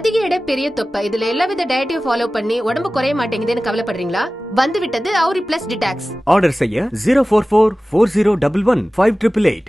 அதிக எடை பெரிய தொப்பை, இதுல எல்லாவித டயட்டையும் ஃபாலோ பண்ணி உடம்பு குறைய மாட்டேங்குதுன்னு கவலைப்படுறீங்களா? வந்து விட்டது அவுரி பிளஸ் டிடாக்ஸ். ஆர்டர் செய்ய 044-4011-5888.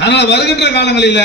அதனால வருகின்ற காலங்களில்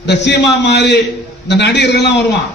இந்த சீமா மாதிரி இந்த நடிகர்கள்லாம் வருவான்.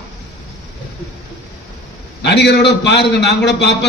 நடிகரோட பாருங்க, நான் கூட பாப்ப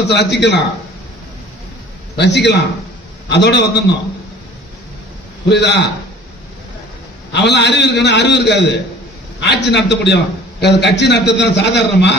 ரசிக்கலாம், அதோட வந்துடணும். புரியுதா? அவெல்லாம் அறிவு இருக்கணும், அறிவு இருக்காது. ஆட்சி நடத்த முடியும், கட்சி நடத்த சாதாரணமா?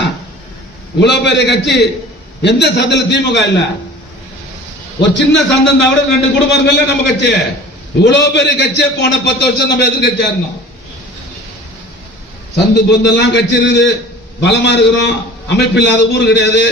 இவ்வளவு பெரிய கட்சி, எந்த சந்தில திமுக இல்ல. ஒரு சின்ன சந்தம் தவிர 2 குடும்பங்கள் நம்ம கட்சி. இவ்வளவு பெரிய கட்சியே போன 10 வருஷம் நம்ம எதிர்கட்சியா இருந்தோம். சந்து பொந்தெல்லாம் கட்சி இருக்குது, பலமா இருக்கிறோம். அமைப்பு இல்லாத ஊர் கிடையாது,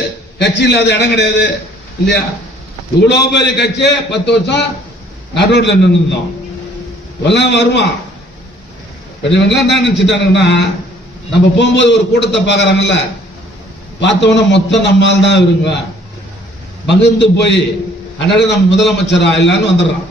கட்சி இல்லாத இடம் கிடையாது, இல்லையா? இவ்வளவு பெரிய கட்சி 10 வருஷம் நடுரோட்ல நின்றுந்தோம். எல்லாம் வருவான். என்ன நினைச்சிட்டானுங்கன்னா, நம்ம போகும்போது ஒரு கூட்டத்தை பாக்குறாங்கல்ல, பார்த்தவன மொத்தம் நம்மால் தான் இருங்க, மகிழ்ந்து போய் அன்னாட நம்ம முதலமைச்சரா இல்லான்னு வந்துடுறான்.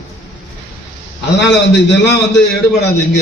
அதனால இதெல்லாம் எடுபடாது. இங்க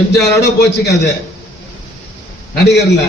எம்ஜிஆரோட போச்சுங்க. அது நடிகர்ல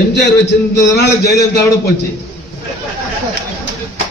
எம்ஜிஆர் வச்சிருந்ததுனால ஜெயலலிதாவோட போச்சு.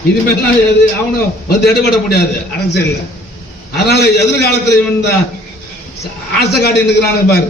இனிமேலாம் அவனும் எடுபட முடியாது அரசியல்ல. அதனால எதிர்காலத்தில் இவன் ஆசை காட்டின்னு பாரு,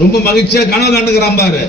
ரொம்ப மகிழ்ச்சியா கனவு காண்டுக்கிறான் பாரு.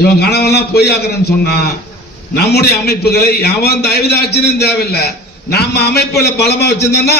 இவன் கனவெல்லாம் பொய்யாக்குறேன்னு சொன்னா நம்முடைய அமைப்புகளை எவன் தயவுதாட்சியும் தேவையில்லை. நாம அமைப்புல பலமா வச்சிருந்தோம்னா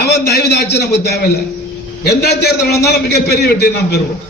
எவன் தயவுதாட்சி நமக்கு தேவையில்லை. எந்த தேர்தல் வந்தாலும் மிகப்பெரிய வெற்றி நாம் பெறுவோம்.